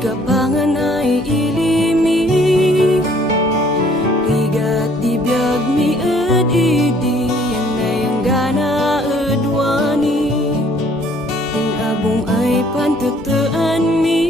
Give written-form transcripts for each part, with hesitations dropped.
kapangan ay ilimi, rigat di biag mi idi, yan ay ang gana edwani, inabong ay pantutaan mi,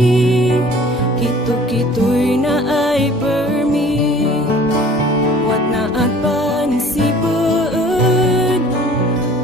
kitu-kituy na ay permi, wat na at pansipaed,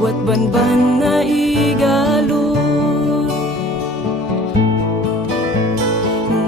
wat ban-ban na igalo.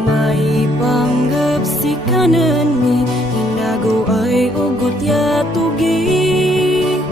Maipanggap si kanan mi, inago ay ugot ya tugi,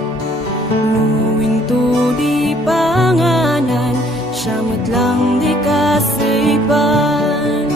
nuwing to di panganan, siyamot lang di kasipan,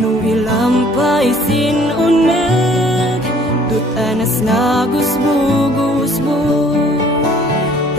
no ilampay sinunag, tutanas na gusbo-gusbo,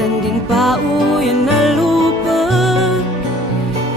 tanding pauyan na lupa,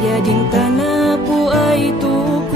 yading tanah po ay tukod.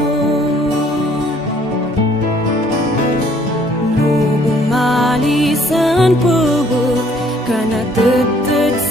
No umalisan pagod, kanated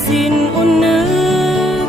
sinunag,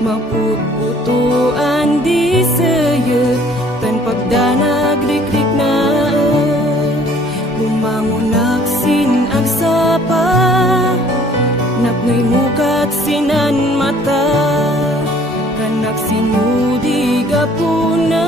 maputputuan di sayag, tan pagdanag rikrik na bumangunak sin agsapa, napnoy mukat sinan mata, kanak sinudi gapuna,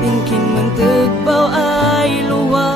tingkin mentagbaw ay luwa,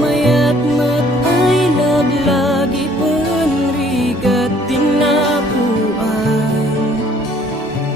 mayat mat ay laglagi penrigat tinapuan,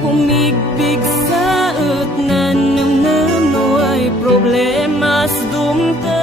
umigbig sa etnan nem ay problemas dumta.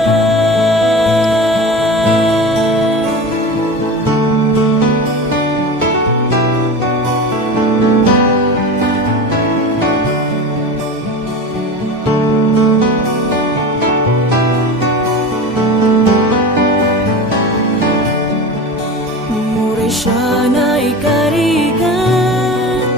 Siya na ikarigat,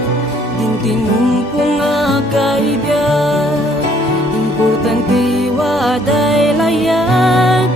dintinumpong akaibiyat, importante waday layat,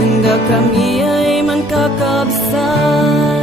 hangga kami ay man kakabsat.